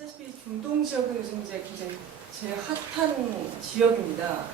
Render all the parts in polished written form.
아시다시피 중동 지역은 요즘 이제 굉장히 제일 핫한 지역입니다.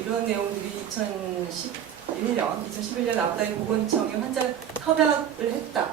이런 내용들이 2011년 아부다비 보건청에 환자 협약을 했다,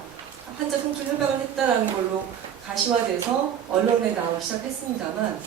환자 송출 협약을 했다라는 걸로 가시화돼서 언론에 나오기 시작했습니다만,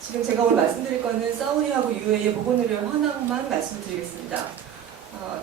지금 제가 오늘 말씀드릴 거는 사우디하고 UAE의 보건의료 현황만 말씀드리겠습니다.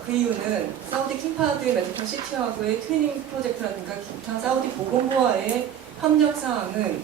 그 이유는 사우디 킹파드 메디컬 시티하고의 트위닝 프로젝트라든가 기타 사우디 보건부와의 협력 사항은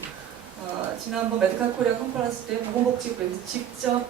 지난번 메디컬 코리아 컨퍼런스 때 보건복지부에서 직접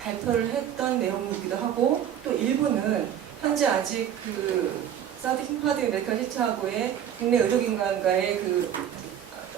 발표를 했던 내용이기도 하고, 또 일부는 현재 아직 그 사우디 킹파드 메디컬 시티하고의 국내 의료기관과의 그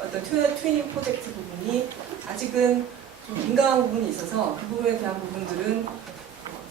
어떤 트위닝 프로젝트 부분이 아직은 좀 민감한 부분이 있어서 그 부분에 대한 부분들은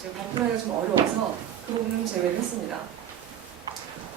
제가 발표하기가 좀 어려워서 그 부분은 제외를 했습니다.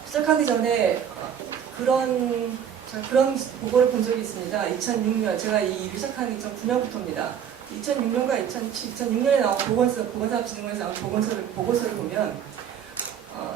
시작하기 전에 그런 보고를 본 적이 있습니다. 2006년, 제가 이 일을 시작한 2009년부터입니다. 2006년과 2006년에 나온 보건사업진흥원에서 나온 보고서를 보면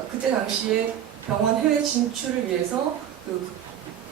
그때 당시에 병원 해외 진출을 위해서 그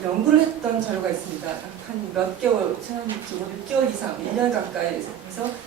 연구를 했던 자료가 있습니다. 한 몇 개월, 한 6개월 이상, 1년 가까이 해서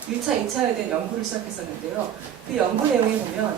1차, 2차에 대한 연구를 시작했었는데요. 그 연구 내용에 보면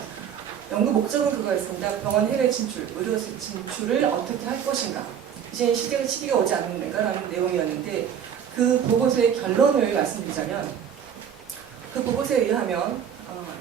연구 목적은 그거였습니다. 병원 해외 진출, 의료 진출을 어떻게 할 것인가. 이제 시기가 오지 않는가라는 내용이었는데, 그 보고서의 결론을 말씀드리자면, 그 보고서에 의하면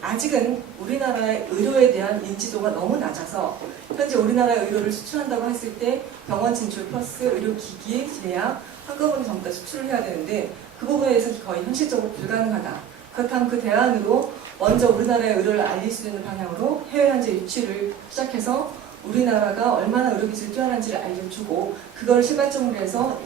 아직은 우리나라의 의료에 대한 인지도가 너무 낮아서 현재 우리나라의 의료를 수출한다고 했을 때 병원 진출 플러스 의료기기, 제약 한꺼번에 전부 다 수출을 해야 되는데 그 부분에 대해서 거의 현실적으로 불가능하다. 그렇다면 그 대안으로 먼저 우리나라의 의료를 알릴 수 있는 방향으로 해외 현재 유치를 시작해서 우리나라가 얼마나 의료기술이 뛰어난지를 알려주고, 그걸 실발점으로 해서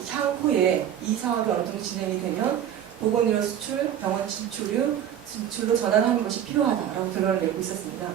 향후에 이 사업이 어느 정도 진행이 되면 보건의료 수출, 병원 진출로 전환하는 것이 필요하다라고 결론을 내고 있었습니다.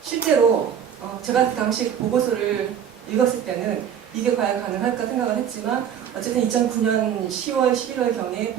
실제로 제가 그 당시 보고서를 읽었을 때는 이게 과연 가능할까 생각을 했지만, 어쨌든 2009년 10월, 11월경에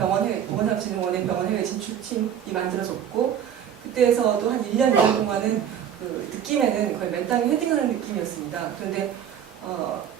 보건사업진흥원의 병원 해외 진출팀이 만들어졌고, 그때에서도 한 1년, 2년 동안은 그 느낌에는 거의 맨땅에 헤딩하는 느낌이었습니다. 그런데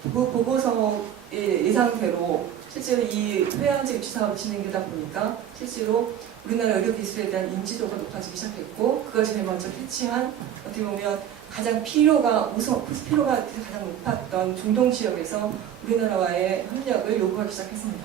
그 보고서의 예상대로 실제로 이 해외환자 유치 사업이 진행되다 보니까 실제로 우리나라 의료 기술에 대한 인지도가 높아지기 시작했고, 그걸 제일 먼저 캐치한, 어떻게 보면 가장 필요가 가장 높았던 중동 지역에서 우리나라와의 협력을 요구하기 시작했습니다.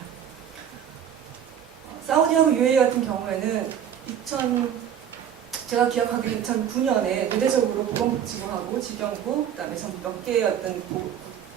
사우디하고 UAE 같은 경우에는 제가 기억하기로 2009년에 대대적으로 보건복지부하고 지병부, 그다음에 몇 개의 어떤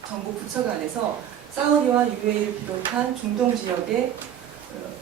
정부 부처 간에서 사우디와 UAE를 비롯한 중동 지역에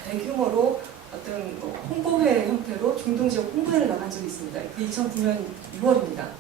대규모로 어떤 홍보회 형태로 중동 지역 홍보회를 나간 적이 있습니다. 그게 2009년 6월입니다.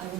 아니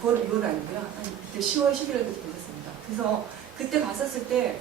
6월 아니고요. 그때 10월, 11월에 됐습니다. 그래서 그때 갔었을 때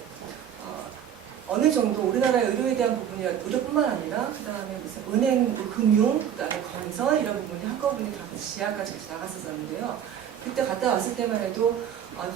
어느 정도 우리나라의 의료에 대한 부분이 의료뿐만 아니라 그 다음에 무슨 은행, 금융, 그 다음에 건설 이런 부분이 한꺼번에 다 지하까지 나갔었는데요. 그때 갔다 왔을 때만 해도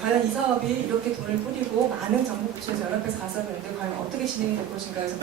과연 이 사업이 이렇게 돈을 뿌리고 많은 정부 부처에서 연합해서 갔었는데 과연 어떻게 진행이 될 것인가 해서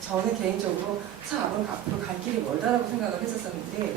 저는 개인적으로 참 앞으로 갈 길이 멀다라고 생각을 했었는데,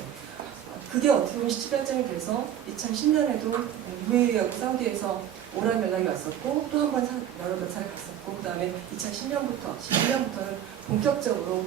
그게 어떻게 보면 시치발전이 돼서 2010년에도 UAE하고 사우디에서 오란 연락이 왔었고, 또 한 번 여러 차례 갔었고, 그 다음에 11년부터는 본격적으로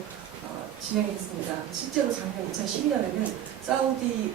진행이 됐습니다. 실제로 작년 2012년에는 사우디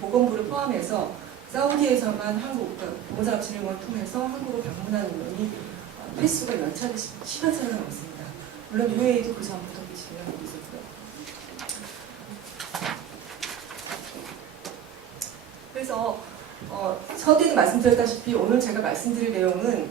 보건부를 포함해서 사우디에서만 한국 보건사업진흥원을 통해서 한국을 방문하는 인원이 횟수가 10여 차례가 넘었습니다. 물론 UAE도 그 전부터 진행하고 있었고요. 그래서 서두에도 말씀드렸다시피 오늘 제가 말씀드릴 내용은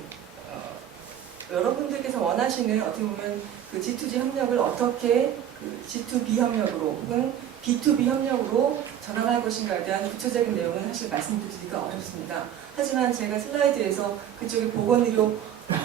여러분들께서 원하시는, 어떻게 보면 그 G2G 협력을 어떻게 그 G2B 협력으로 혹은 B2B 협력으로 전환할 것인가에 대한 구체적인 내용은 사실 말씀드리기가 어렵습니다. 하지만 제가 슬라이드에서 그쪽의 보건의료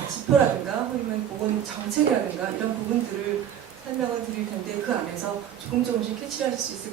지표라든가 혹은 보건 정책이라든가 이런 부분들을 설명을 드릴 텐데, 그 안에서 조금씩 캐치를 하실 수 있을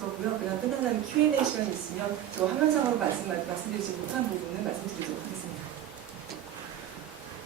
거고요. 그냥 끝난 다음에 Q&A 시간이 있으면 저 화면상으로 말씀드리지 못한 부분은 말씀드리도록 하겠습니다.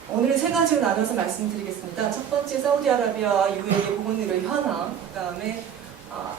오늘은 세 가지로 나눠서 말씀드리겠습니다. 첫 번째, 사우디아라비아와 UAE 보건의료 현황, 그 다음에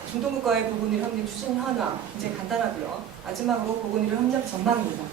중동 국가의 보건의료 협력 추진 현황, 굉장히 간단하고요. 마지막으로 보건의료 협력 전망입니다.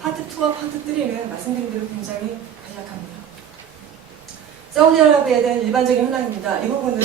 파트 2와 파트 3는 말씀드린 대로 굉장히 간략합니다. 사우디아라비아에 대한 일반적인 현황입니다. 이 부분은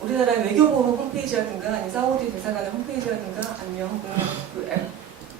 우리나라의 외교부 홈페이지라든가 아니면 사우디 대사관의 홈페이지라든가 아니면 혹은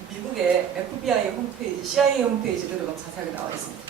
미국의 FBI 홈페이지, CIA 홈페이지들도 막 자세하게 나와 있습니다.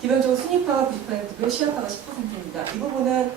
기본적으로 순위파가 90%고요, 시아파가 10%입니다. 이 부분은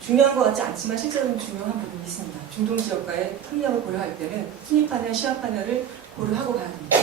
중요한 것 같지 않지만 실제로는 중요한 부분이 있습니다. 중동 지역과의 협력을 고려할 때는 순위파냐 시아파냐를 고려하고 가야 됩니다.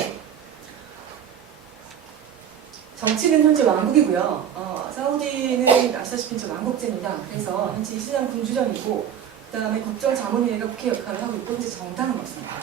정치는 현재 왕국이고요. 사우디는 아시다시피 이제 왕국제입니다. 그래서 현재 이슬람 군주정이고 그 다음에 국정자문회의가 국회 역할을 하고 있고 이제 정당은 없습니다.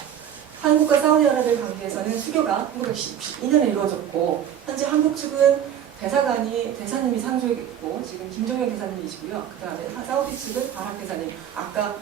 한국과 사우디아라비아 관계에서는 수교가 1992년에 이루어졌고 현재 한국 측은 대사님이 상주했고 지금 김종현 대사님이시고요. 그 다음에 사우디 측은 바락 대사님, 아까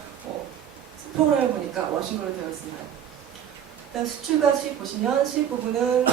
프로그램을 보니까 워싱턴으로 되어 있습니다. 일단 수출과 수입 보시면 수입 부분은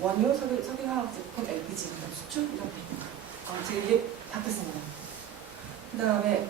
원유, 석유화학 제품, LPG 수출 이런 부분. 제가 이게 바뀌었습니다. 그 다음에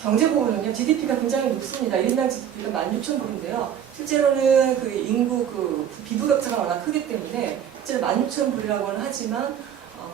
경제 부분은요, GDP가 굉장히 높습니다. 1인당 GDP가 16,000불인데요. 실제로는 그 인구 비부격차가 워낙 크기 때문에 실제로 16,000불이라고는 하지만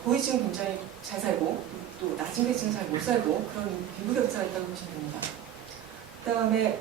고위층은 굉장히 잘 살고 또 낮은 계층은 잘 못 살고 그런 비부격차가 있다고 보시면 됩니다. 그 다음에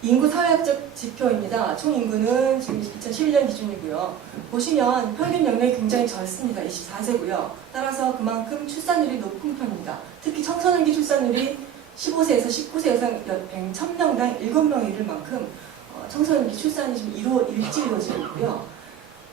인구 사회학적 지표입니다. 총 인구는 지금 2011년 기준이고요. 보시면 평균 연령이 굉장히 젊습니다. 24세고요. 따라서 그만큼 출산율이 높은 편입니다. 특히 청소년기 출산율이 15세에서 19세 이상 1,000명당 7명이 이를 만큼 청소년기 출산이 지금 일찍 이루어지고 있고요.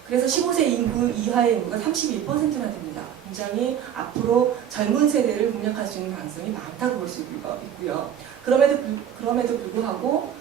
그래서 15세 인구 이하의 인구가 32%나 됩니다. 굉장히 앞으로 젊은 세대를 공략할 수 있는 가능성이 많다고 볼 수 있고요. 그럼에도 불구하고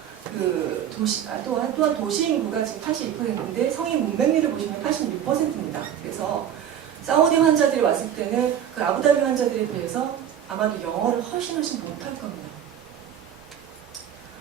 또한 도시 인구가 지금 82%인데 성인 문맹률을 보시면 86%입니다. 그래서 사우디 환자들이 왔을 때는 그 아부다비 환자들에 비해서 아마도 영어를 훨씬 못할 겁니다.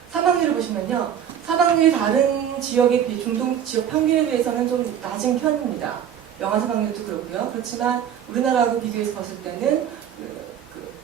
사망률을 보시면요. 사망률이 다른 지역에 비해 중동 지역 평균에 비해서는 좀 낮은 편입니다. 영아 사망률도 그렇고요. 그렇지만 우리나라하고 비교해서 봤을 때는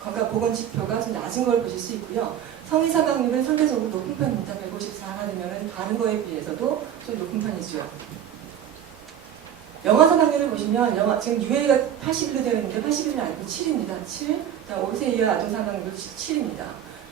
건강보건 지표가 좀 낮은 걸 보실 수 있고요. 성인 사망률은 상대적으로 높은 편입니다. 154가 되면 다른 거에 비해서도 좀 높은 편이죠. 영아 사망률을 보시면 지금 UA가 80일로 되어 있는데 81은 아니고 7입니다. 7. 5세 이하 아동 사망률 7입니다.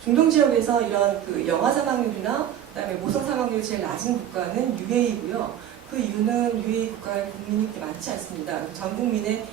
중동 지역에서 이런 영아 사망률이나 그다음에 모성 사망률이 제일 낮은 국가는 UAE고요. 그 이유는 UAE 국가의 국민이 그렇게 많지 않습니다. 전 국민의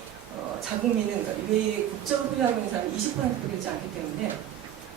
자국민은 그러니까 UAE 국적을 소유하고 있는 사람이 20%도 되지 않기 때문에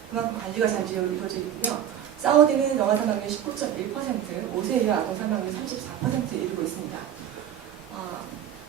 그만큼 관리가 잘 이루어져 있고요. 사우디는 영아 사망률 19.1%, 5세 이하 아동 사망률 34%에 이르고 있습니다.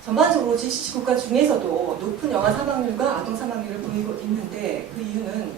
전반적으로 GCC 국가 중에서도 높은 영아 사망률과 아동 사망률을 보이고 있는데 그 이유는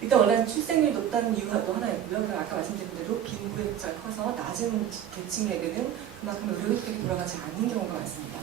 일단 원래 출생률이 높다는 이유가 또 하나 있고요. 아까 말씀드린 대로 빈부격차가 커서 낮은 계층에게는 그만큼 의료 혜택이 돌아가지 않는 경우가 많습니다.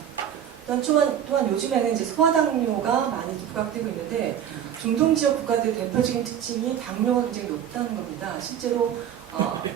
또한 요즘에는 이제 소아당뇨가 많이 부각되고 있는데 중동 지역 국가들의 대표적인 특징이 당뇨가 굉장히 높다는 겁니다. 실제로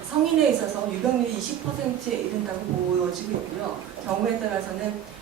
성인에 있어서 유병률이 20%에 이른다고 보여지고 있고요. 경우에 따라서는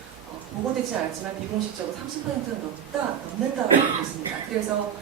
보고되지 않았지만 비공식적으로 30%는 넘는다고 보고 있습니다. 그래서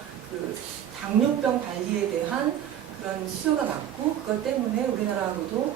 당뇨병 관리에 대한 그런 수요가 많고 그것 때문에 우리나라하고도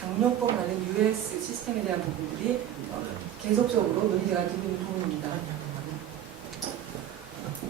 당뇨병 관련 US 시스템에 대한 부분들이 계속적으로 논의가 되고 있는 부분입니다.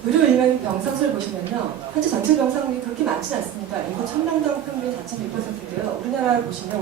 의료 인명 병상수를 보시면요. 현재 전체 병상이 그렇게 많지는 않습니다. 인구 1000명당 평균 4.1%인데요. 우리나라를 보시면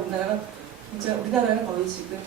우리나라는 거의 지금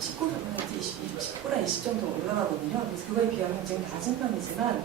19랑 20 정도 올라가거든요. 그래서 그거에 비하면 굉장히 낮은 편이지만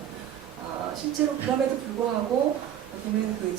실제로 그럼에도 불구하고 그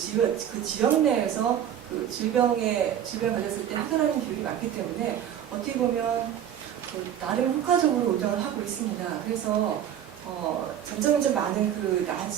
지역 내에서 질병을 가졌을 때 해결하는 비율이 많기 때문에 어떻게 보면 나름 효과적으로 운영을 하고 있습니다. 그래서 점점 많은 그러니까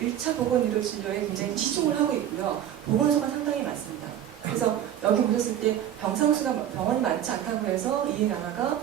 1차 보건 의료 진료에 굉장히 치중을 하고 있고요. 보건소가 상당히 많습니다. 그래서 여기 보셨을 때 병원이 많지 않다고 해서 이 나라가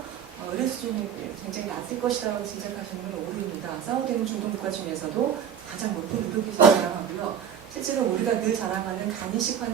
의료 수준이 굉장히 낮을 것이라고 짐작하시는 건 오류입니다. 사우디는 중동 국가 중에서도 가장 높은 의료 기술을 자랑하고요. 실제로 우리가 늘 자랑하는 간이식을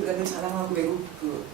우리가 늘 자랑하고 외국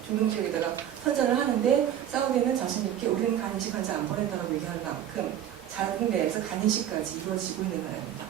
중동 지역에다가 선전을 하는데 사우디는 자신 있게 우리는 간이식 환자 안 보낸다고 얘기하는 만큼 자국 내에서 간이식까지 이루어지고 있는 나라입니다.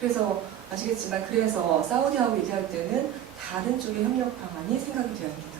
그래서 아시겠지만 그래서 사우디하고 얘기할 때는 다른 쪽의 협력 방안이 생각이 되어야 합니다.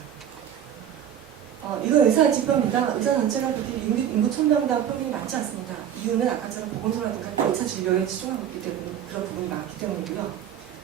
이건 의사 지표입니다. 의사 전체가 그렇게 인구 1000명당 평균이 많지 않습니다. 이유는 아까처럼 보건소라든가 2차 진료에 치중하고 있기 때문에 그런 부분이 많기 때문이고요.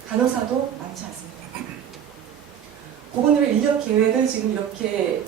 간호사도 많지 않습니다. 보건의료 인력 계획을 지금 이렇게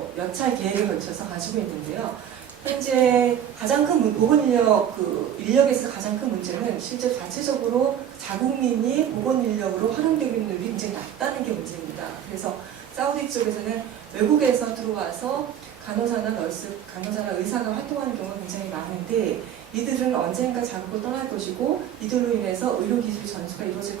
몇 차의 계획에 걸쳐서 가지고 있는데요. 현재 가장 큰 보건인력 인력에서 가장 큰 문제는 실제 자체적으로 자국민이 보건인력으로 활용되고 있는 능력이 굉장히 낮다는 게 문제입니다. 그래서 사우디 쪽에서는 외국에서 들어와서 간호사나 의사가 활동하는 경우가 굉장히 많은데 이들은 언젠가 자국을 떠날 것이고 이들로 인해서 의료기술 전수가 이루어질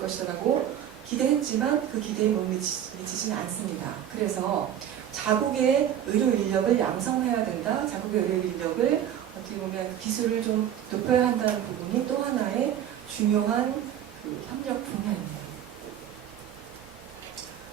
것이라고 기대했지만 그 기대에 못 미치지는 않습니다. 그래서 자국의 의료 인력을 양성해야 된다. 자국의 의료 인력을 어떻게 보면 기술을 좀 높여야 한다는 부분이 또 하나의 중요한 협력 분야입니다.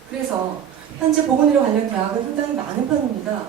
그래서 현재 보건의료 관련 대학은 상당히 많은 편입니다.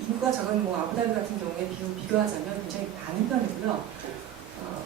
인구가 적은 아부다비 같은 경우에 비교하자면 굉장히 많은 편이고요.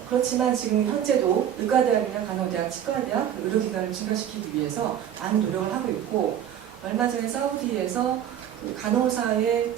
그렇지만 지금 현재도 의과대학이나 간호대학, 치과대학 의료기관을 증가시키기 위해서 많은 노력을 하고 있고 얼마 전에 사우디에서 간호사의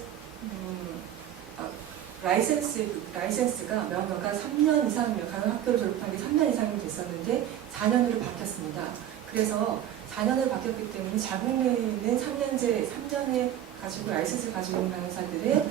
라이센스가 명가가 3년 이상이면 간호학교를 졸업한 게 3년 이상이 됐었는데 4년으로 바뀌었습니다. 그래서 4년을 바뀌었기 때문에 자국민은 3년에 가지고 라이센스를 가지고 있는 간호사들의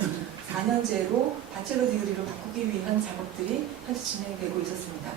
4년제로 바첼러 디그리로 바꾸기 위한 작업들이 현재 진행되고 있었습니다.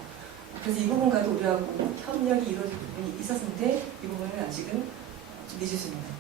그래서 이 부분과도 우리하고 협력이 이루어질 부분이 있었는데 이 부분은 아직은 좀 늦었습니다.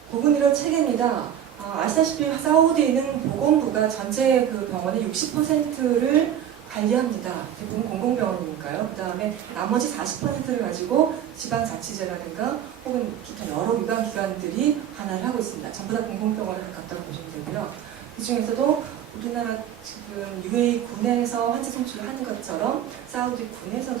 보건의료 체계입니다. 아시다시피 사우디는 보건부가 전체 그 병원의 60%를 관리합니다. 대부분 공공병원이니까요. 그 다음에 나머지 40%를 가지고 지방자치제라든가 혹은 기타 여러 유관기관들이 관할을 하고 있습니다. 전부 다 공공병원에 가깝다고 보시면 되고요. 그 중에서도 우리나라 지금 UAE 군에서 환자 송출을 하는 것처럼 사우디 군에서도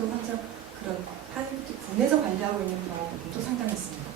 군에서 관리하고 있는 병원도 상당히 있습니다.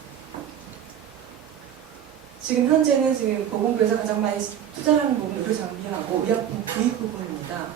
지금 현재는 지금 보건부에서 가장 많이 투자하는 부분은 의료 장비하고 의약품 구입 부분입니다.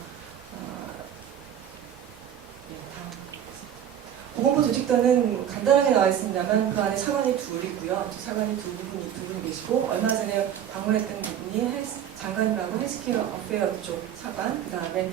보건부 조직도는 간단하게 나와 있습니다만 그 안에 차관이 둘이고요. 차관이 두 분이 계시고 얼마 전에 방문했던 분이 장관님하고 헬스케어 어페어 쪽 차관, 그 다음에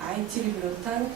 IT를 비롯한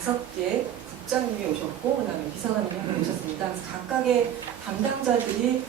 5개 국장님이 오셨고 그 다음에 비서관님이 한 분 오셨습니다. 그래서 각각의 담당자들이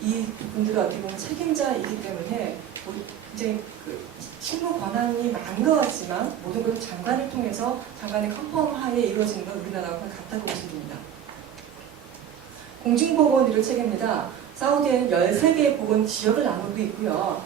이 분들은 어떻게 보면 책임자이기 때문에 굉장히 실무 권한이 많은 것 같지만 모든 것을 장관을 통해서 장관의 컨펌 하에 이루어지는 건 우리나라와 같다고 보시면 됩니다. 공중보건의료 체계입니다. 사우디에는 13개의 보건 지역을 나누고 있고요.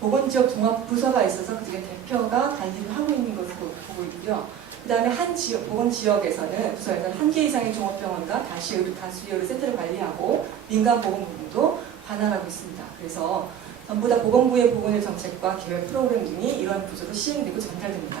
보건지역 종합부서가 있어서 그중에 대표가 관리를 하고 있는 것으로 보고 있고요. 그 다음에 한 지역, 보건지역에서는 부서에서는 1개 이상의 종합병원과 다수의 의료센터를 관리하고 민간보건부도 관할하고 있습니다. 그래서 전부 다 보건부의 보건의료 정책과 계획 프로그램 등이 이러한 부서로 시행되고 전달됩니다.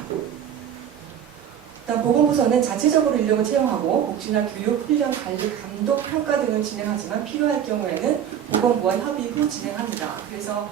다음 보건부서는 자체적으로 인력을 채용하고 복지나 교육, 훈련, 관리, 감독, 평가 등을 진행하지만 필요할 경우에는 보건부와 협의 후 진행합니다. 그래서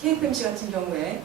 KFMC 같은 경우에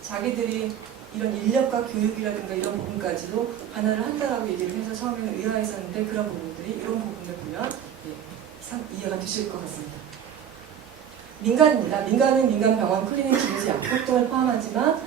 자기들이 이런 인력과 교육이라든가 이런 부분까지도 관할을 한다라고 얘기를 해서 처음에는 의아했었는데 그런 부분들이 이런 부분을 보면 이해가 되실 것 같습니다. 민간입니다. 민간은 민간병원, 클리닉, 진료소, 약국 등을 포함하지만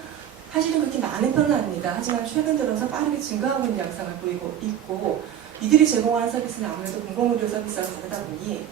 사실은 그렇게 많은 편은 아닙니다. 하지만 최근 들어서 빠르게 증가하고 있는 양상을 보이고 있고 이들이 제공하는 서비스는 아무래도 공공의료 서비스와 다르다 보니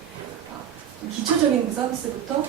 기초적인 서비스부터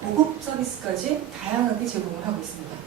고급 서비스까지 다양하게 제공을 하고 있습니다.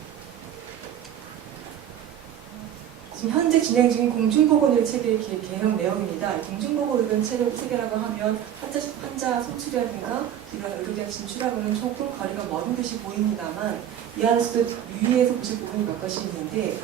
지금 현재 진행 중인 공중보건의료 체계의 개혁 내용입니다. 공중보건의료 체계라고 하면 환자 송출이라든가 이런 의료기관 진출하고는 조금 거리가 먼 듯이 보입니다만 이 안에서도 유의해서 보실 부분이 몇 가지 있는데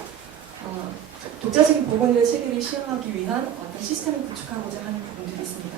독자적인 보건의료 체계를 시행하기 위한 어떤 시스템을 구축하고자 하는 부분들이 있습니다.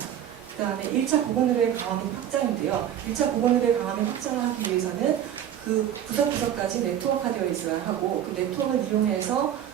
그 다음에 1차 보건의료의 강화민 확장인데요. 1차 보건의료의 강화민 확장을 하기 위해서는 그 구석구석까지 네트워크화되어 있어야 하고 그 네트워크를 이용해서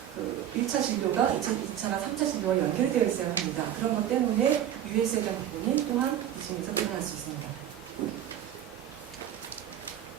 1차 진료가 2차나 3차 진료와 연결되어 있어야 합니다. 그런 것 때문에 US에 대한 부분이 또한 이 중에서 일어날 수 있습니다.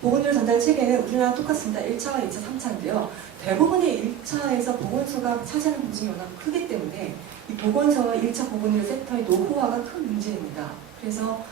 보건의료 전달 체계는 우리나라 똑같습니다. 1차와 2차, 3차인데요. 대부분의 1차에서 보건소가 차지하는 비중이 워낙 크기 때문에 이 보건소와 1차 보건의료 센터의 노후화가 큰 문제입니다. 그래서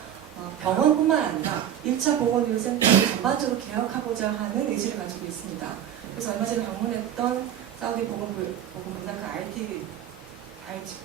병원뿐만 아니라 1차 보건의료 센터를 전반적으로 개혁하고자 하는 의지를 가지고 있습니다. 그래서 얼마 전에 방문했던 사우디 보건부나 그 IT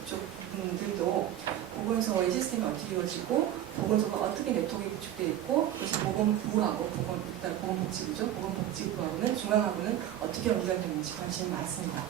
쪽 분들도 보건소의 시스템이 어떻게 이루어지고 보건소가 어떻게 네트워크에 구축되어 있고 그것이 보건부하고 보건복지부죠. 보건복지부하고는 중앙하고는 어떻게 연결되는지 관심이 많습니다.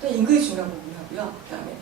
또 인구의 중요한 부분하고요. 그다음에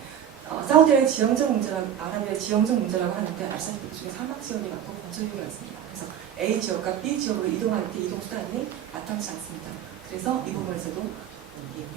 사우디의 지형적 문제라고 아라비아의 지형적 문제라고 하는데 아시다시피 그중에 사막 지역이 많고 건설력이 많습니다. 그래서 A 지역과 B 지역으로 이동할 때 이동 수단이 마땅치 않습니다. 그래서 이 부분에서도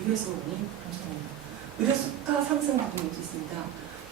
유해수 부분이 감소합니다. 의료 수가 상승 부분도 있습니다.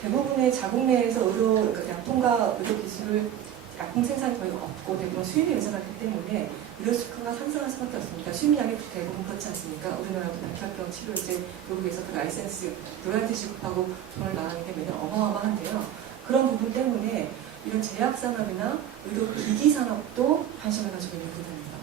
대부분의 자국 내에서 그러니까 약품과 의료 기술을 약품 생산이 거의 없고 대부분 수입에 의존하기 때문에 의료 수가가 상승할 수밖에 없습니다. 수입량이 대부분 그렇지 않습니까? 우리나라도 백혈병 치료제 외국에서 그 라이센스 로열티 지급하고 돈을 나가는 게 매년 어마어마한데요. 그런 부분 때문에 이런 제약 산업이나 의료 기기 산업도 관심을 가지고 있는 부분입니다.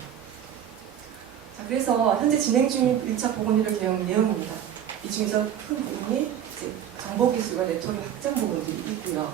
자, 그래서 현재 진행 중인 1차 보건의료 개혁 내용입니다. 이 중에서 큰 부분이 이제 정보기술과 네트워크 확장 부분들이 있고요.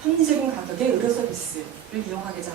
합리적인 가격의 의료 서비스를 이용하고자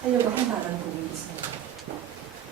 하려고 한다는 부분이 있습니다.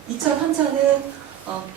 2차, 3차는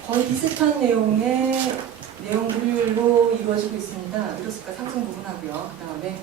거의 비슷한 내용들로 이루어지고 있습니다. 의료 수가 상승 부분하고요. 그 다음에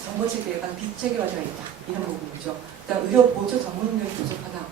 정보체계가 빅체계화되어 있다. 이런 부분이죠. 그다음 의료 보조 전문 인력이 부족하다.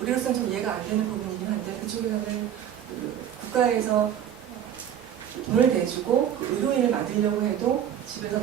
우리로서는 좀 이해가 안 되는 부분이긴 한데 그쪽에서는 국가에서 돈을 내주고 그 의료인을 만들려고 해도 집에서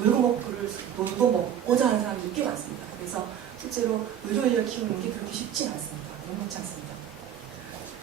놀고 먹고자 하는 사람들이 꽤 많습니다. 그래서 실제로 의료 인력 키우는 게 그렇게 쉽지 않습니다. 녹록지 않습니다.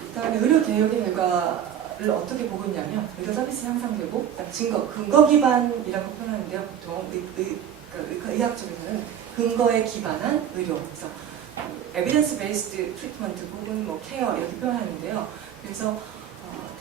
그다음에 의료 개혁의 결과를 어떻게 보고 있냐면 의료 서비스 향상되고 근거 기반이라고 표현하는데요. 보통 의학 쪽에서는 근거에 기반한 의료, 그래서 에비던스 베이스드 트리트먼트 혹은 케어 이렇게 표현하는데요. 그래서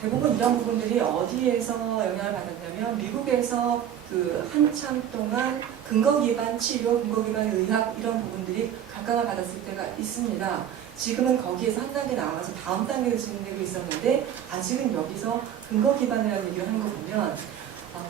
대부분 이런 부분들이 어디에서 영향을 받았냐면 미국에서 그 한참 동안 근거 기반 치료, 근거 기반 의학 이런 부분들이 각광을 받았을 때가 있습니다. 지금은 거기에서 한 단계 나와서 다음 단계로 진행되고 있었는데 아직은 여기서 근거 기반이라는 얘기를 하는 거 보면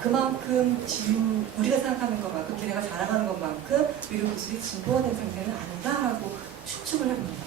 그만큼 지금 우리가 생각하는 것만큼 걔네가 자랑하는 것만큼 의료 기술이 진보가 된 상태는 아니다라고 추측을 해봅니다.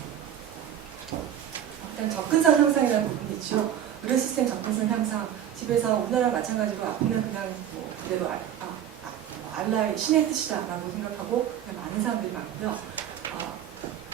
일단 접근성 향상이라는 부분이 있죠. 의료 시스템 접근성 향상. 집에서 우리나라 마찬가지로 아프면 그냥 그대로 알라의 신의 뜻이다라고 생각하고 그냥 많은 사람들이 많고요.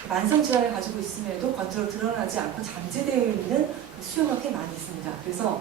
만성 질환을 가지고 있음에도 겉으로 드러나지 않고 잠재되어 있는 그 수요가 꽤 많이 있습니다. 그래서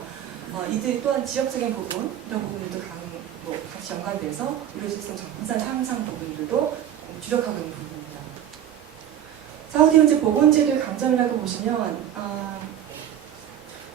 이들이 또한 지역적인 부분, 이런 부분들도 같이 연관돼서 의료 시스템 접근성 향상 부분들도 주력하고 있는 부분입니다. 사우디 현재 보건제도의 강점이라고 보시면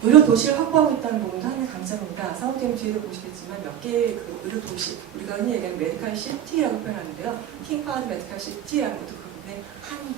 의료 도시를 확보하고 있다는 부분도 하나의 강점입니다. 사우디는 뒤에도 보시겠지만 몇 개의 그 의료 도시, 우리가 흔히 얘기하는 메디컬 시티라고 표현하는데요. 킹파드 메디컬 시티라는 것도 그 부분의 한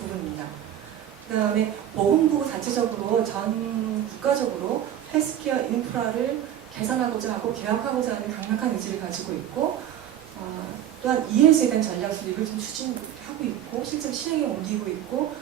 부분입니다. 그 다음에 보건부 자체적으로 전 국가적으로 헬스케어 인프라를 개선하고자 하고 개혁하고자 하는 강력한 의지를 가지고 있고 또한 EHS에 대한 전략 수립을 좀 추진하고 있고 실제로 실행에 옮기고 있고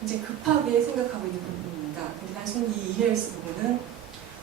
굉장히 급하게 생각하고 있는 부분입니다. 근데 단순히 이 EHS 부분은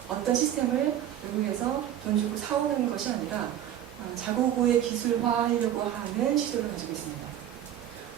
어떤 시스템을 외국에서 돈 주고 사오는 것이 아니라 자국의 기술화하려고 하는 시도를 가지고 있습니다.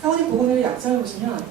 사우디 보건의료 약점을 보시면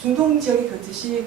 중동 지역이 그렇듯이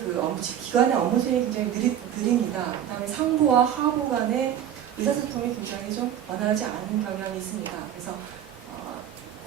기관의 업무 수행이 굉장히 느립니다. 그 다음에 상부와 하부 간의 의사소통이 굉장히 좀 원활하지 않은 경향이 있습니다. 그래서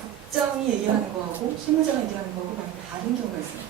국장이 얘기하는 거하고 실무자가 얘기하는 거하고 많이 다른 경우가 있습니다.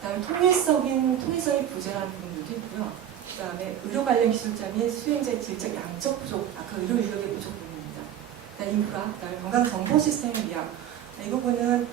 그 다음에 통일성이 부재라는 부분도 있고요. 그 다음에 의료 관련 기술자 및 수행자의 질적 양적 부족, 아까 의료 인력의 부족 부분입니다. 그 다음에 인프라, 그 다음에 건강정보 시스템의 미약. 이 부분은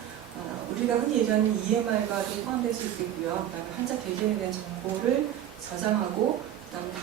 우리가 흔히 얘기하는 EMR과도 포함될 수 있겠고요. 그 다음에 환자 개개인에 대한 정보를 저장하고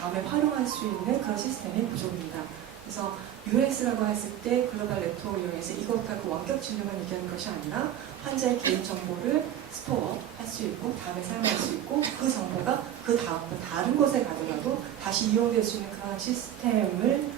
다음에 활용할 수 있는 그런 시스템이 부족입니다. 그래서 US라고 했을 때 글로벌 네트워크를 이용해서 이것과 그 원격 진료만 얘기하는 것이 아니라 환자의 개인 정보를 스토어할 수 있고 다음에 사용할 수 있고 그 정보가 그 다음부터 다른 곳에 가더라도 다시 이용될 수 있는 그런 시스템을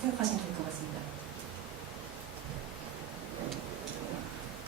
생각하시면 될 것 같습니다.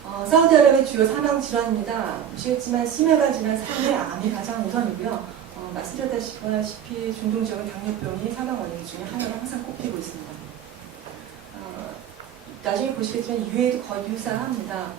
사우디아라비아의 주요 사망 질환입니다. 보시겠지만 심혈관 질환, 상해, 암이 가장 우선이고요. 말씀드렸다시피 중동 지역은 당뇨병이 사망 원인 중에 하나로 항상 꼽히고 있습니다. 나중에 보시겠지만 UAE도 거의 유사합니다.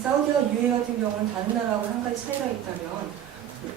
사우디와 UAE 같은 경우는 다른 나라하고 한 가지 차이가 있다면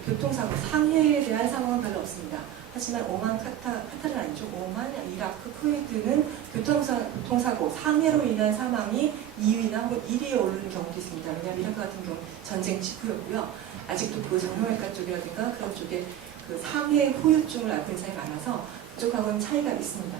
교통사고, 상해에 대한 상황은 별로 없습니다. 하지만 오만, 카타르는 아니죠. 오만, 이라크, 쿠웨이트는 교통사고, 상해로 인한 사망이 2위나 혹은 1위에 오르는 경우도 있습니다. 왜냐하면 이라크 같은 경우 전쟁 직후였고요. 아직도 그 정형외과 쪽이라든가 그런 쪽에 그 상해 후유증을 앓고 있는 사람이 많아서 그쪽하고는 차이가 있습니다.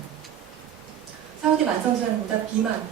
사우디 만성질환입니다. 비만,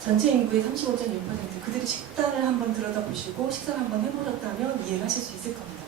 전체 인구의 35.6%. 그들이 식단을 한번 들여다보시고 식사를 한번 해보셨다면 이해를 하실 수 있을 겁니다.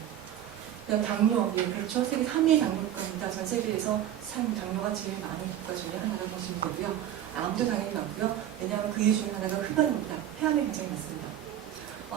그다음 당뇨, 그렇죠. 세계 3위 당뇨국가입니다. 전 세계에서 당뇨가 제일 많은 국가 중에 하나라고 보시면 되고요. 암도 당연히 많고요. 왜냐하면 그 이유 중에 하나가 흡연입니다. 폐암이 굉장히 많습니다.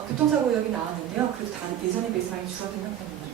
교통사고 여기 나왔는데요. 그래도 다 예전에 비해서 많이 줄어든 형태입니다.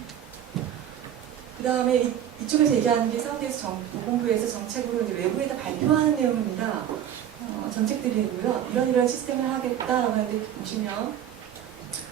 그 다음에 이쪽에서 얘기하는 게 사우디에서 보건부에서 정책으로 이제 외부에다 발표하는 내용입니다. 정책들이고요. 이런 시스템을 하겠다라고 하는데 보시면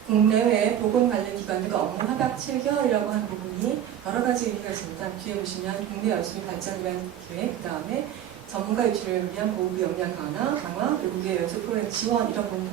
국내외 보건 관련 기관들과 업무 협약 체결이라고 하는 부분이 여러 가지 의미가 있습니다. 뒤에 보시면 국내 열심히 발전을 위한 계획, 그 다음에 전문가 유치를 위한 보호구 역량 강화, 외국의 연수 프로그램 지원 이런 부분이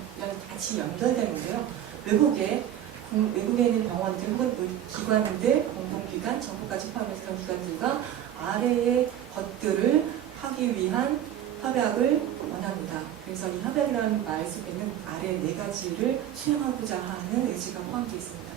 같이 연결되는데요. 외국에 있는 병원들 혹은 기관들, 공공기관, 정부까지 포함해서 그런 기관들과 아래의 것들을 하기 위한 협약을 원합니다. 그래서 이 협약이라는 말 속에는 아래 4가지를 수행하고자 하는 의지가 포함되어 있습니다.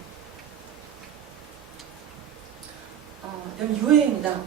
그다음 UAE입니다.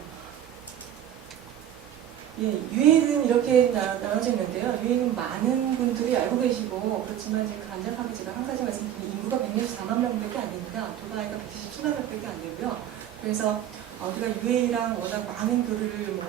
UAE는 이렇게 나눠져 있는데요. UAE는 많은 분들이 알고 계시고 그렇지만 이제 간략하게 제가 한 가지 말씀드리면 인구가 164만 명밖에 안 됩니다. 두바이가 127만 명밖에 안 되고요. 그래서 우리가 UAE랑 워낙 많은 교류를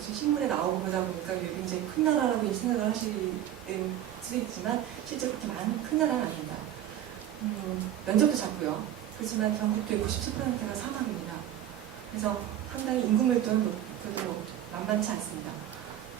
신문에 나오고 그러다 보니까 굉장히 큰 나라라고 생각을 하실 수도 있지만 실제로 그렇게 큰 나라는 아닙니다. 면적도 작고요. 그렇지만 전국도의 97%가 사막입니다. 그래서 상당히 인구 밀도는 높고도 만만치 않습니다.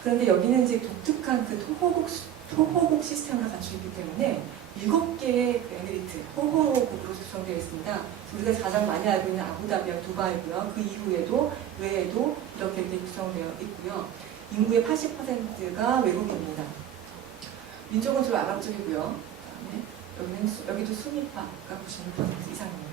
그런데 여기는 이제 독특한 그 토호국 시스템을 갖추고 있기 때문에 7개의 그 에미리트, 토호국으로 구성되어 있습니다. 우리가 가장 많이 알고 있는 아부다비와 두바이고요. 그 이후에도 외에도 이렇게 구성되어 있고요. 인구의 80%가 외국인입니다. 민족은 주로 아랍 쪽이고요. 그다음에 여기도 수니파가 96% 이상입니다.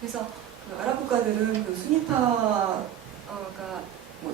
그래서 그 아랍 국가들은 그 수니파가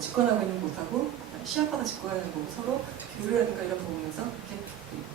집권하고 있는 곳하고 시아파가 집권하는 곳 서로 교류라든가 이런 부분에서 이렇게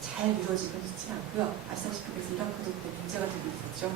잘 이루어지고 있지 않고요. 아시다시피 그래서 이라크도 문제가 되고 있었죠.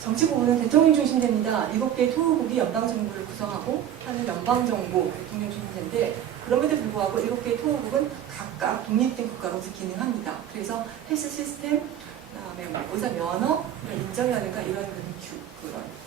정치 부분은 대통령 중심제입니다. 7개의 토호국이 연방정부를 구성하고 하는 연방정부 대통령 중심제인데 그럼에도 불구하고 7개의 토호국은 각각 독립된 국가로서 기능합니다. 그래서 헬스 시스템, 그다음에 의사 면허를 인정이라든가 이런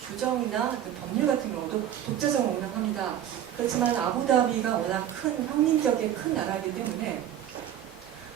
규정이나 법률 같은 경우도 독자적으로 운영합니다. 그렇지만 아부다비가 워낙 큰 형민격의 큰 나라이기 때문에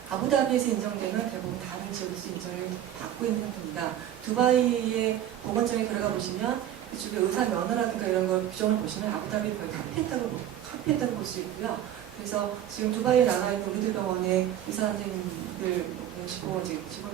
아부다비에서 인정되면 대부분 다른 지역에서 인정을 받고 있는 상태입니다. 두바이의 보건청에 들어가 보시면 그쪽에 의사 면허라든가 이런 걸 규정을 보시면 아부다비를 거의 카피했다고 볼 수 있고요. 그래서 지금 두바이에 나가 있는 우리들 병원의 의사 선생님들 모시고 이제 직원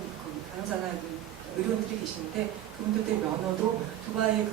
간호사나 의료원들이 계시는데 그분들의 면허도 두바이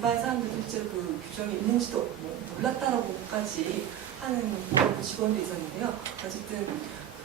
사람들도 실제로 그 규정이 있는지도 몰랐다라고까지 하는 보건 직원도 있었는데요. 어쨌든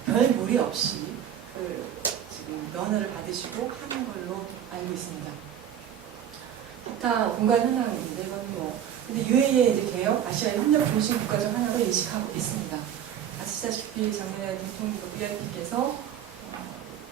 별 무리 없이 지금 면허를 받으시고 하는 걸로 알고 있습니다. 기타 공간 현황입니다. 이건 근데 UAE의 이제 개혁, 아시아의 협력 중심 국가 중 하나로 인식하고 있습니다. 아시다시피 작년에 대통령 VIP께서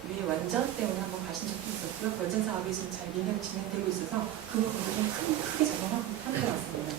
위에 완전 때문에 한번 가신 적도 있었고요. 원전 사업이 지금 잘 진행되고 있어서 그 부분도 좀 크게 작용하고 하는 것 같습니다.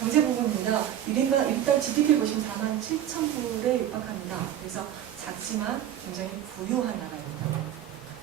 경제 부분입니다. 일단 GDP 보시면 47,000불에 육박합니다. 그래서 작지만 굉장히 부유한 나라입니다.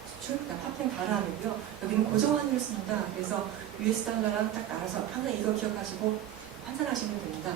수출, 화폐는 달러이고요. 여기는 고정환율을 씁니다. 그래서 US 달러랑 딱 나눠서 항상 이거 기억하시고 환산하시면 됩니다.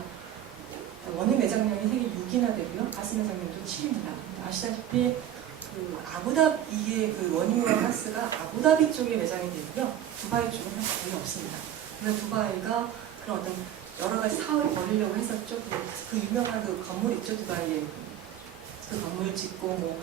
원유 매장량이 세계 6위나 되고요. 가스 매장량도 7위입니다. 아시다시피 이게 그 원유와 가스가 아부다비 쪽에 매장이 되고요. 두바이 쪽은 거의 없습니다. 그래서 두바이가 그런 어떤 여러 가지 사업을 벌이려고 했었죠. 그 유명한 그 건물 있죠, 두바이에. 그 건물 짓고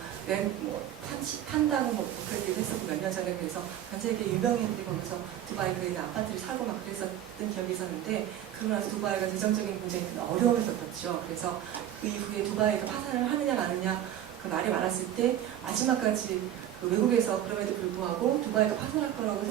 판다고 그렇게 했었고 몇 년 전에. 그래서 전 세계 유명인들이 거기서 두바이 그 아파트를 사고 막 그랬었던 기억이 있었는데, 그러고 나서 두바이가 재정적인 굉장히 큰 어려움을 겪었죠. 그래서 그 이후에 두바이가 파산을 하느냐 마느냐 그 말이 많았을 때 마지막까지 그 외국에서 그럼에도 불구하고 두바이가 파산할 거라고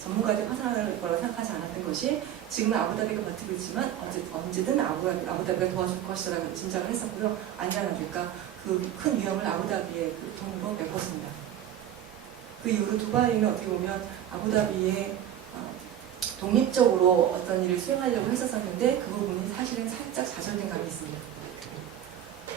전문가들이 파산할 거라고 생각하지 않았던 것이, 지금은 아부다비가 버티고 있지만 언제든 아부다비가 도와줄 것이라고 짐작을 했었고요. 아니나 다를까 그 큰 위험을 아부다비의 그 돈으로 메꿨습니다. 그 이후로 두바이는 어떻게 보면 아부다비의 독립적으로 어떤 일을 수행하려고 했었는데, 그 부분이 사실은 살짝 좌절된 감이 있습니다.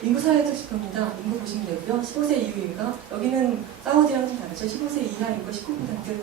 인구 사회적 지표입니다. 인구 보시면 되고요. 15세 이후인가? 여기는 사우디랑 좀 다르죠. 15세 이하 인구 19%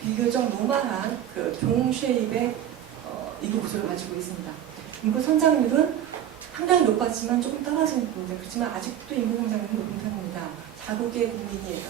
비교적 노멀한 그 종 쉐입의 인구 구조를 가지고 있습니다. 인구 성장률은 상당히 높았지만 조금 떨어지는 부분들, 그렇지만 아직도 인구 성장률은 높은 편입니다. 자국의 국민이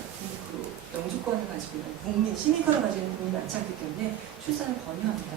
그 영주권을 가지고 있는 시민권을 가지고 있는 국민이 많지 않기 때문에 출산을 권유합니다.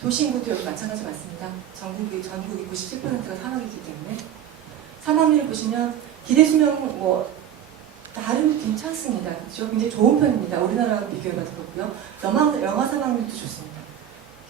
도시 인구도 여기 마찬가지 맞습니다. 전국이 97%가 사망이기 때문에. 사망률을 보시면 기대 수명 나름 괜찮습니다. 그렇죠? 굉장히 좋은 편입니다. 우리나라와 비교해봐 들었고요. 영아 사망률도 좋습니다.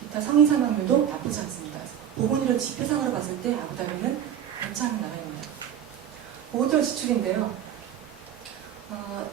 기타 성인 사망률도 나쁘지 않습니다. 보건의료 지표상으로 봤을 때 아부다비는 괜찮은 나라입니다. 보건의료 지출인데요.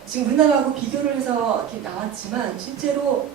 지금 우리나라하고 비교를 해서 이렇게 나왔지만, 실제로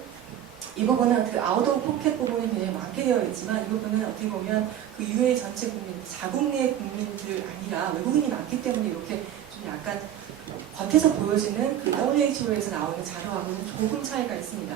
이 부분은 그 아웃 오브 포켓 부분이 굉장히 많게 되어 있지만, 이 부분은 어떻게 보면 그 UAE 전체 국민, 자국 내 국민들 아니라 외국인이 많기 때문에 이렇게 좀 약간 겉에서 보여지는 그 WHO에서 나오는 자료하고는 조금 차이가 있습니다.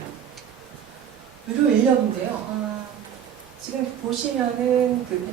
의료 인력인데요. 지금 보시면은 그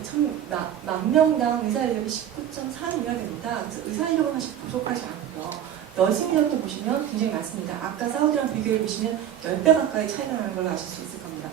만 명당 의사 인력이 19.4인이나 됩니다. 그래서 의사 인력은 사실 부족하지 않고요. 너싱 인력도 보시면 굉장히 많습니다. 아까 사우디랑 비교해 보시면 10배 가까이 차이가 나는 걸 아실 수 있을 겁니다.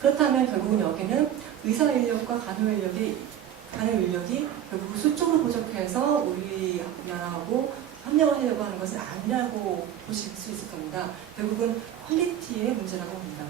그렇다면 결국은 여기는 의사 인력과 간호 인력이 결국 수적으로 부족해서 우리나라하고 협력을 하려고 하는 것은 아니라고 보실 수 있을 겁니다. 결국은 퀄리티의 문제라고 봅니다.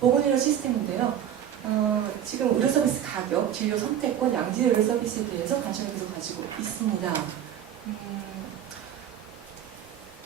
보건의료 시스템인데요. 지금 의료 서비스 가격, 진료 선택권, 양질 의료 서비스에 대해서 관심을 계속 가지고 있습니다.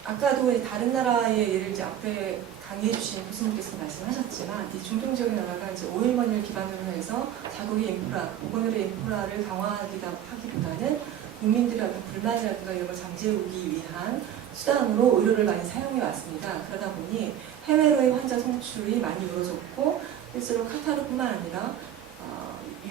아까도 다른 나라의 예를 이제 앞에 강의해 주신 교수님께서 말씀하셨지만, 이 중동 지역의 나라가 이제 오일머니를 기반으로 해서 자국의 인프라, 보건의료 인프라를 강화하기보다는 국민들의 어떤 불만이라든가 이런 걸 잠재우기 위한 수단으로 의료를 많이 사용해 왔습니다. 그러다 보니 해외로의 환자 송출이 많이 이루어졌고, 실제로 카타르뿐만 아니라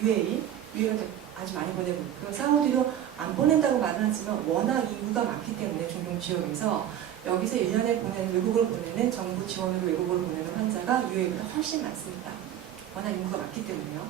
UAE가 아주 많이 보내고 있고요. 사우디도 안 보낸다고 말은 하지만 워낙 인구가 많기 때문에 중동 지역에서 여기서 1년에 외국을 보내는 정부 지원으로 외국을 보내는 환자가 UAE보다 훨씬 많습니다. 워낙 인구가 많기 때문에요.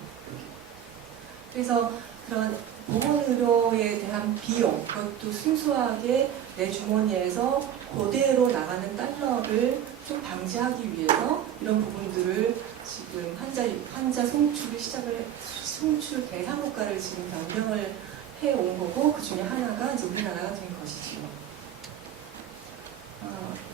그래서 그런 보건의료에 대한 비용, 그것도 순수하게 내 주머니에서 그대로 나가는 달러를 좀 방지하기 위해서 이런 부분들을 지금 환자 송출 대상 국가를 지금 변경을 해온 거고, 그 중에 하나가 이제 우리나라가 된 것이지요.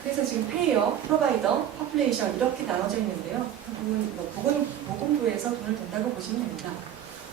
그래서 지금 페이어, 프로바이더, 파퓰레이션 이렇게 나눠져 있는데요. 그 부분 보건부에서 돈을 댄다고 보시면 됩니다.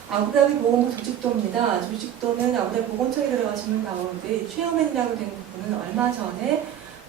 아부다비 보건부 조직도입니다. 조직도는 아부다비 보건청에 들어가시면 나오는데, 체어맨이라고 된 부분은 얼마 전에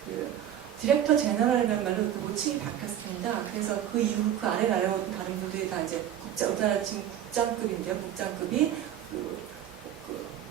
그 디렉터 제너럴이라는 말로 그 모칭이 바뀌었습니다. 그래서 그 이후 그 아래 나라고 다른 분들이 다 이제 우리나라 지금 국장급인데요. 국장급이 그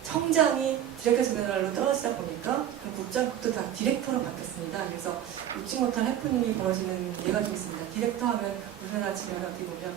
청장이 디렉터 제너럴로 떨어지다 보니까 그 국장급도 다 디렉터로 바뀌었습니다. 그래서 웃지 못할 해프닝이 벌어지는 예가 좀 있습니다. 디렉터 하면 우리나라 치면 어떻게 보면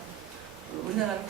우리나라는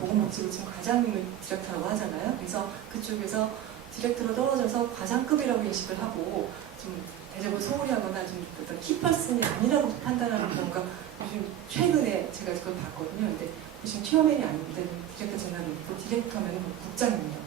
보건복지부 지금 과장님을 디렉터라고 하잖아요. 그래서 그쪽에서 디렉터로 떨어져서 과장급이라고 인식을 하고 좀 대접을 소홀히 하거나 좀 어떤 키퍼슨이 아니라고 판단하는 경우가 요즘 최근에 제가 그걸 봤거든요. 근데 지금 체어맨이 아닙니다. 디렉터 제너럴이고 디렉터면 국장입니다.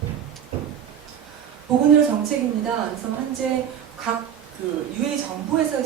보건의료 정책입니다. 그래서 현재 각 그 UAE 정부에서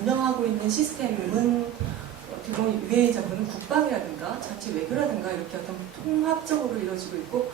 운영하고 있는 시스템은 어떻게 보면 UAE 정부는 국방이라든가 전체 외교라든가 이렇게 어떤 통합적으로 이루어지고 있고,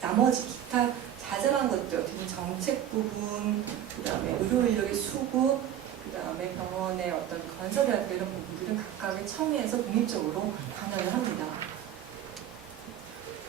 나머지 기타 자잘한 것들, 어떻게 보면 정책 부분, 그 다음에 의료 인력의 수급, 그 다음에 병원의 어떤 건설이라든가 이런 부분들은 각각의 청에서 독립적으로 관여를 합니다.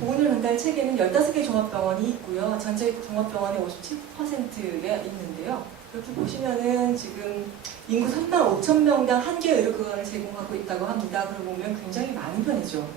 보건을 전달 체계는 15개 종합병원이 있고요. 전체 종합병원의 57%가 있는데요. 이렇게 보시면은 지금 인구 3만 5천 명당 한 개의 의료기관을 제공하고 있다고 합니다. 그러고 보면 굉장히 많은 편이죠.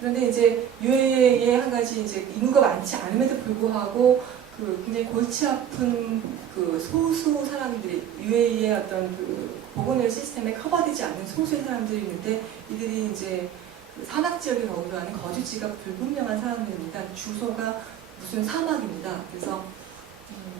그런데 이제 UAE의 한 가지 이제 인구가 많지 않음에도 불구하고 굉장히 골치 아픈 소수 사람들이 UAE의 어떤 보건의료 시스템에 커버되지 않는 소수의 사람들이 있는데 이들이 이제 산악 지역에 거주하는 거주지가 불분명한 사람들입니다. 주소가 무슨 사막입니다. 그래서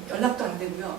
연락도 안 되고요.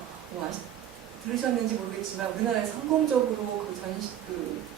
들으셨는지 모르겠지만 우리나라에 성공적으로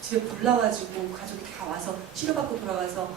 집에 불 나가지고 가족이 다 와서 치료받고 돌아가서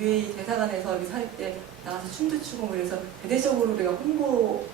UAE 대사관에서 여기 살 때 나와서 춤도 추고 그래서 대대적으로 우리가 홍보를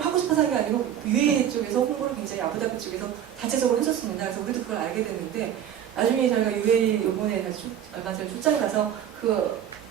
하고 싶어서 한 게 아니고 UAE 쪽에서 홍보를 굉장히 아부다비 쪽에서 자체적으로 해줬습니다. 그래서 우리도 그걸 알게 됐는데 나중에 저희가 UAE 이번에 얼마 전에 출장 가서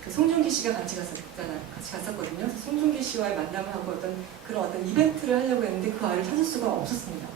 송중기 씨가 같이 갔었거든요. 그래서 송중기 씨와의 만남을 하고 그런 이벤트를 하려고 했는데 그 아이를 찾을 수가 없었습니다.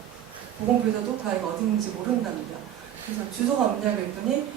보건부에서도 그 아이가 어디 있는지 모른답니다. 그래서 주소가 없냐 그랬더니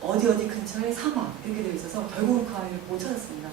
어디 근처에 사막 이렇게 되어 있어서 결국은 그 아이를 못 찾았습니다.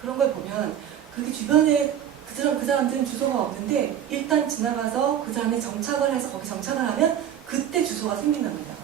그런 걸 보면 그렇게 주변에 그 사람들은 주소가 없는데 일단 지나가서 그 사람이 정착을 해서 거기 정착을 하면 그때 주소가 생긴답니다.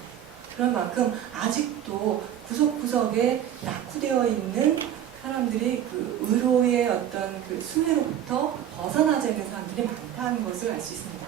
그런 만큼 아직도 구석구석에 낙후되어 있는 사람들이 의료의 어떤 수혜로부터 벗어나져 있는 사람들이 많다는 것을 알 수 있습니다.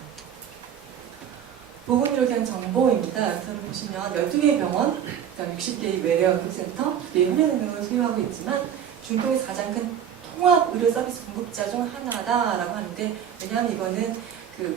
보건의료에 대한 정보입니다. 여기서 보시면 12개의 병원, 60개의 외래의학센터, 2개의 훈련능력을 소유하고 있지만 중동에서 가장 큰 통합 의료 서비스 공급자 중 하나다라고 하는데 왜냐하면 이거는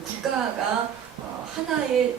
국가가 하나의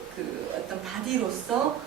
어떤 바디로서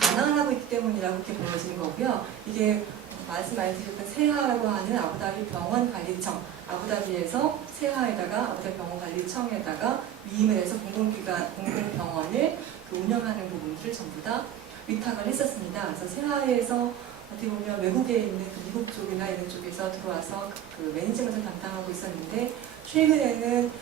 관할을 하고 있기 때문이라고 이렇게 보여지는 거고요. 이게 말씀 많이 드렸던 세하라고 하는 아부다비 병원관리청, 아부다비에서 세하에다가 아부다비 병원관리청에다가 위임을 해서 공공병원을 운영하는 부분들을 전부 다 위탁을 했었습니다. 그래서 세하에서 어떻게 보면 외국에 있는 미국 쪽이나 이런 쪽에서 들어와서 매니지먼트를 담당하고 있었는데 최근에는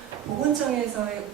보건청에서의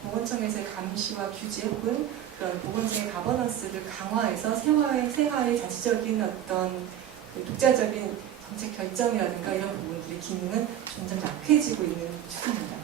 감시와 규제 혹은 그런 보건청의 가버넌스를 강화해서 세하의 자체적인 어떤 독자적인 정책 결정이라든가 이런 부분들의 기능은 점점 약해지고 있는 추세입니다.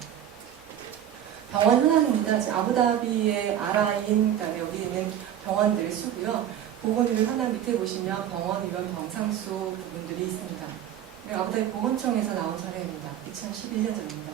병원 현황입니다. 아부다비의 아라인, 그다음에 여기 있는 병원들 수고요. 보건의료 현황 밑에 보시면 병원 의원 병상수 부분들이 있습니다. 아부다비 보건청에서 나온 사례입니다. 2011년 전입니다.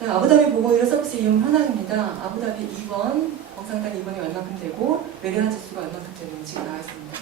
아부다비 보건의료 서비스 이용 현황입니다. 아부다비 입원, 병상당 입원이 얼마큼 되고 외래화 지수가 얼마큼 되는지 나와 있습니다.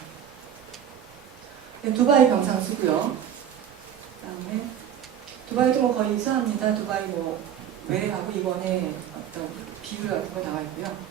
두바이 병상수고요. 그다음에 두바이도 거의 유사합니다. 두바이 외래하고 입원의 어떤 비율 같은 거 나와 있고요.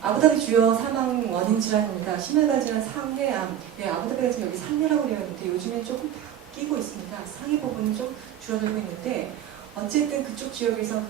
아부다비 주요 사망 원인 질환입니다. 심혈관 질환, 상해암. 아부다비가 지금 여기 상해라고 되어 있는데 요즘엔 조금 바뀌고 있습니다. 상해 부분은 좀 줄어들고 있는데 어쨌든 그쪽 지역에서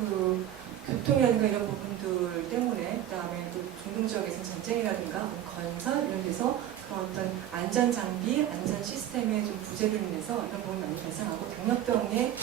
교통이라든가 이런 부분들 때문에 그다음에 또 중동 지역에서 전쟁이라든가 건설 이런 데서 그런 어떤 안전 장비, 안전 시스템의 좀 부재로 인해서 이런 부분이 많이 발생하고 당뇨병의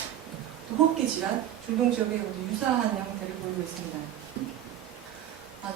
또 호흡기 질환, 중동 지역에 유사한 형태를 보이고 있습니다.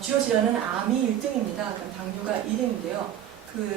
주요 질환은 암이 1등입니다. 당뇨가 1등인데요.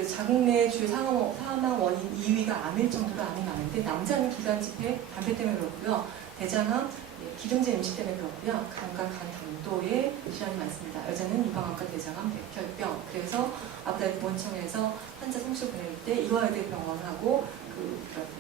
자국 내 주요 사망 원인 2위가 암일 정도로 암이 많은데 남자는 기관지폐, 담배 때문에 그렇고요. 대장암, 기름진 음식 때문에 그렇고요. 간과 간 당도의 질환이 많습니다. 여자는 유방암과 대장암, 백혈병. 그래서 아부다비 보건청에서 환자 성실 보낼 때 이화여대 병원하고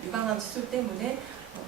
유방암 수술 때문에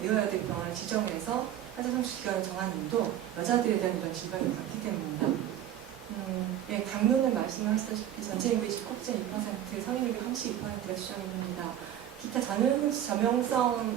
이화여대 병원을 지정해서 환자 성실 기간을 정한 이유도 여자들에 대한 이런 질병이 많기 때문입니다. 당뇨는 말씀하셨다시피 전체 인구의 19.2%, 성인 인구의 32%가 추정됩니다. 기타 저명성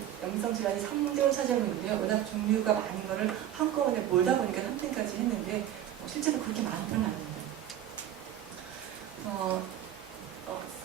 질환이 3등을 차지하고 있는데요. 워낙 종류가 많은 거를 한꺼번에 몰다 보니까 3등까지 했는데 실제로 그렇게 많은 편은 아닙니다.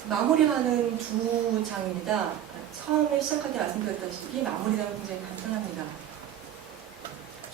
마무리하는 두 장입니다. 처음에 시작할 때 말씀드렸다시피 마무리라는 굉장히 간단합니다.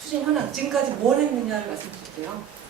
추진 현황, 지금까지 뭘 했느냐를 말씀드릴게요.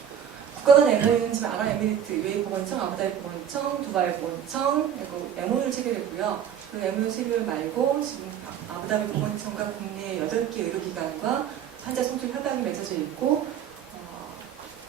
국가 간 MOU는 지금 아랍에미리트, UAE 보건청, 아부다비 보건청, 두바이 보건청, 그리고 MOU를 체결했고요. 그 MOU 체결 말고 지금 아부다비 보건청과 국내 8개 의료기관과 환자 성출 협약이 맺어져 있고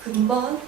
근본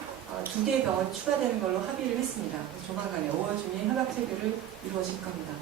2개의 병원이 추가되는 걸로 합의를 했습니다. 조만간에 5월 중에 협약 체결을 이루어질 겁니다.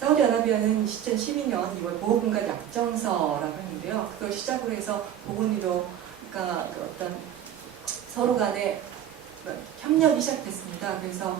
사우디아라비아는 2012년 2월 보호분과 약정서라고 했는데요. 그걸 시작으로 해서 보건의료, 그러니까 어떤 서로 간에 협력이 시작됐습니다. 그래서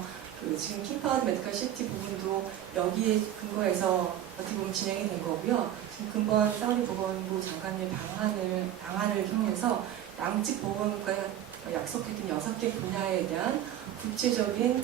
지금 킹파워드 메디컬 시티 부분도 여기에 근거해서 어떻게 보면 진행이 된 거고요. 지금 근본 사우디 보건부 장관의 방안을 통해서 양측 보건국가 약속했던 6개 분야에 대한 구체적인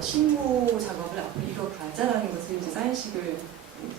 실무 작업을 앞으로 이뤄가자라는 것을 이제 사인식을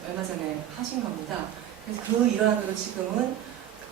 얼마 전에 하신 겁니다. 그래서 그 일환으로 지금은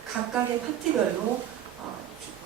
각각의 파트별로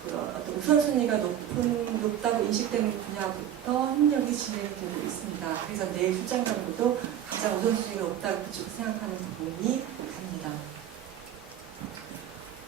어떤 우선순위가 높다고 인식되는 분야부터 협력이 진행되고 있습니다. 그래서 내일 출장 가는 것도 가장 우선순위가 높다고 그쪽으로 생각하는 부분이 갑니다.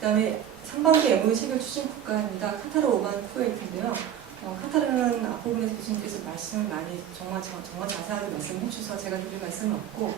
그 다음에 상반기 MOU 체결 추진 국가입니다. 카타르, 오만, 쿠웨이트인데요. 카타르는 앞부분에서 교수님께서 말씀을 많이 정말 자세하게 말씀해 주셔서 제가 드릴 말씀은 없고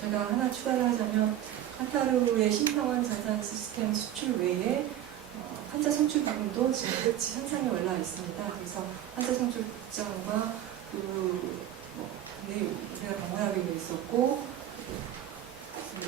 제가 하나 추가를 하자면 카타르의 신평원 전산 시스템 수출 외에 환자 송출 부분도 지금 같이 현상이 올라와 있습니다. 그래서 환자 송출 국장과 우리가 방문하기로 있었고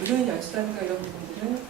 의료인 연수라든가 이런 부분들은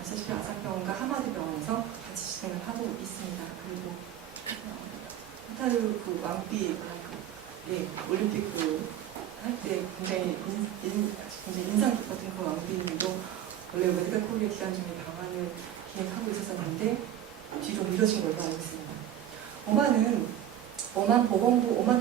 아시다시피 아산병원과 하마드병원에서 같이 진행을 하고 있습니다. 그리고 카타르 왕비 올림픽 할 때 굉장히 인상 깊었던 그 왕비님도 원래 메디컬 코리아 기간 중에 방안을 기획하고 있었는데 뒤로 미뤄진 걸로 알고 있습니다. 오만은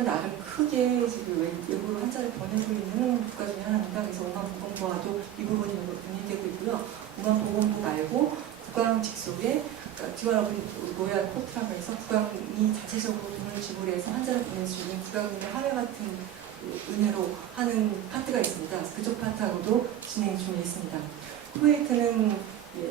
나름 크게 지금 외국으로 환자를 보내고 있는 국가 중에 하나입니다. 그래서 오만 보건부와도 이 부분이 논의되고 있고요. 오만 보건부 말고 국왕 직속에 듀얼 로얄 코트라고 해서 국왕이 자체적으로 돈을 지불해서 환자를 보낼 수 있는 국왕의 하회 같은 은혜로 하는 파트가 있습니다. 그쪽 파트하고도 진행 중에 있습니다. 쿠웨이트는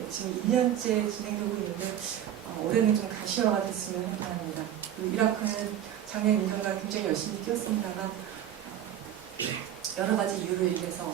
지금 2년째 진행되고 있는데 올해는 좀 가시화가 됐으면 바랍니다. 그리고 이라크는 작년 2년간 굉장히 열심히 뛰었습니다만 여러 가지 이유로 인해서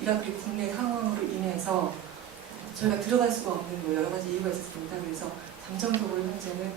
이라크의 국내 상황으로 인해서 저희가 들어갈 수가 없는 여러 가지 이유가 있었습니다. 그래서 잠정적으로 현재는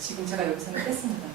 지금 제가 여기서는 뺐습니다.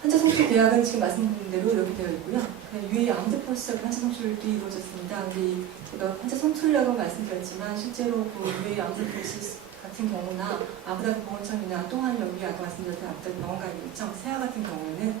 환자 송출 계약은 지금 말씀드린 대로 이렇게 되어 있고요. UAE 암드포스적 환자 송출도 이루어졌습니다. 근데 제가 환자 송출이라고 말씀드렸지만 실제로 그 UAE 암드포스 같은 경우나 아부다비 보건청이나 또한 여기 아까 말씀드렸던 아부다비 병원과 일정 세아 같은 경우에는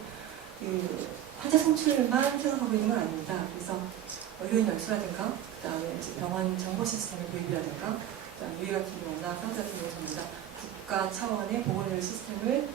그 환자 송출만 생각하고 있는 건 아닙니다. 그래서 의료인 연수라든가 그다음에 병원 정보 시스템의 도입이라든가 그다음에 UAE 같은 경우나 사우디 같은 경우 전부 다 국가 차원의 보건의료 시스템을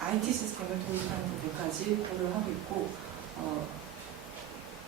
IT 시스템을 도입하는 부분까지 고려를 하고 있고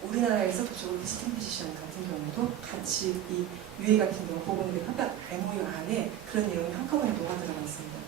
우리나라에서 그쪽으로 비스팅 피지션 같은 경우도 같이 이 UA 같은 경우 보건의료 협약 MOU 안에 그런 내용이 한꺼번에 녹아 들어가 있습니다.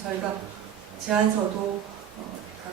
저희가 제안서도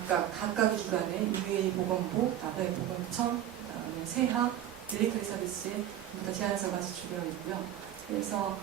각각 기관의 UA 보건부, 아부다비 보건청, 그다음에 세하, 밀리터리 서비스에 모두 제안서가 제출되어 있고요. 그래서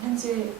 현재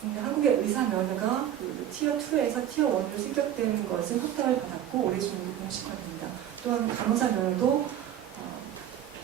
한국의 의사 면허가 티어 2에서 티어 1으로 승격되는 것은 확답을 받았고 올해 중으로 공식화됩니다. 또한 간호사 면허도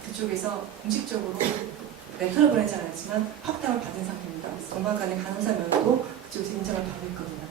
그쪽에서 공식적으로 레터를 보내지 않았지만 확답을 받은 상태입니다. 조만간에 간호사 면허도 그쪽에서 인정을 받을 겁니다.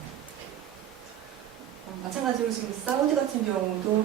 마찬가지로 지금 사우디 같은 경우도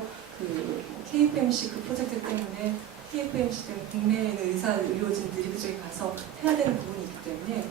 KFMC 프로젝트 때문에 KFMC 때문에 국내에 있는 의료진들이 그쪽에 가서 해야 되는 부분이 있기 때문에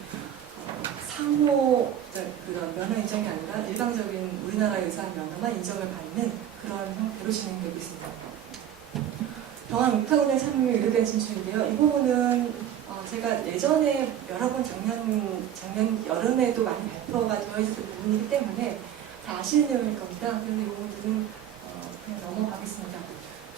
상호 그런 면허 인정이 아니라 일방적인 우리나라 의사 면허만 인정을 받는 그런 형태로 진행되고 있습니다. 병원 육타군의 참여 의료계 진출인데요. 이 부분은 제가 예전에 여러 번 작년 여름에도 많이 발표가 되어 있었던 부분이기 때문에 다 아시는 내용일 겁니다. 그런데 이 부분들은 그냥 넘어가겠습니다.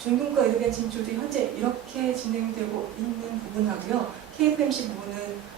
중등과 의료계 진출도 현재 이렇게 진행되고 있는 부분하고요. KFMC 부분은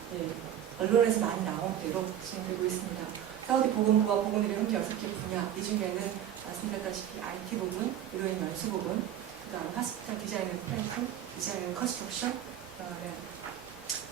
언론에서 많이 나온 대로 진행되고 있습니다. 사우디 보건부와 보건의료 협력 6개 분야, 이 중에는 말씀드렸다시피 IT 부분, 의료인 연수 부분, 그 다음에 하스피탈 디자인 앤 플랜팅, 디자인 앤 컨스트럭션, 그 다음에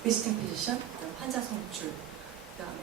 비스팅 피지션, 그 다음에 환자 송출, 그 다음에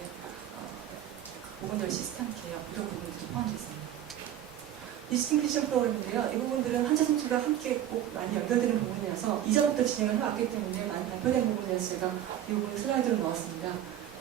보건의료 시스템 개혁, 이런 부분들이 포함되어 있습니다. 비스팅 피지션 프로그램인데요. 이 부분들은 환자 송출과 함께 꼭 많이 연결되는 부분이라서 이전부터 진행을 해왔기 때문에 많이 발표된 부분이라서 제가 이 부분을 슬라이드로 넣었습니다.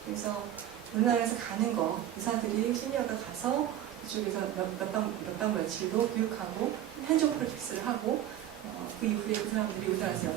그래서 우리나라에서 가는 거, 의사들이 시니어가 가서 그쪽에서 몇 박 며칠도 교육하고 현장 프로젝트를 하고 그 이후에 그 사람들이 우리나라에서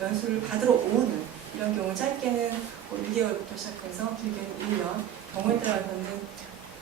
연수를 받으러 오는 이런 경우 짧게는 6개월부터 시작해서 길게는 1년, 경우에 따라서는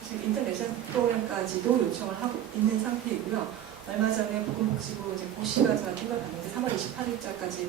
사실 인터내셔널 프로그램까지도 요청을 하고 있는 상태이고요. 얼마 전에 보건복지부 고시가 같은 걸 봤는데 3월 28일자까지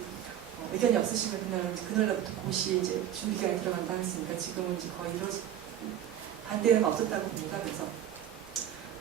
의견이 없으시면 그날부터 고시 이제 준비 기간에 들어간다 했으니까 지금은 이제 거의 반대는 없었다고 봅니다. 그래서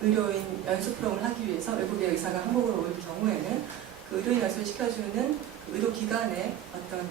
의료인 연수 프로그램을 하기 위해서 외국의 의사가 한국으로 올 경우에는 그 의료인 연수를 시켜주는 그 의료기관의 어떤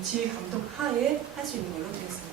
지휘 감독 하에 할 수 있는 걸로 되겠습니다.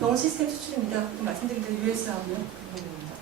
병원 시스템 수출입니다. 말씀드린 대로 US하고요. 그 부분입니다.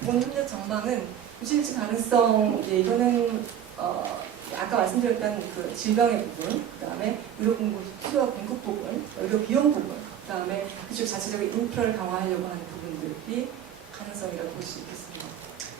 보건협력 전망은 유실증 가능성, 이거는 아까 말씀드렸던 그 질병의 부분, 그 다음에 의료 수요와 공급 부분, 의료 비용 부분, 그 다음에 그쪽 자체적인 인프라를 강화하려고 하는 부분들이 가능성이라고 볼 수 있겠습니다.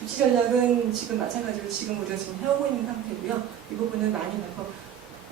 유치 전략은 지금 마찬가지로 지금 우리가 지금 해오고 있는 상태고요. 이 부분은 많이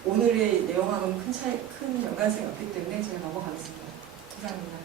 오늘의 내용하고는 큰 연관성이 없기 때문에 제가 넘어가겠습니다. 이상입니다.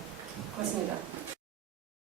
고맙습니다.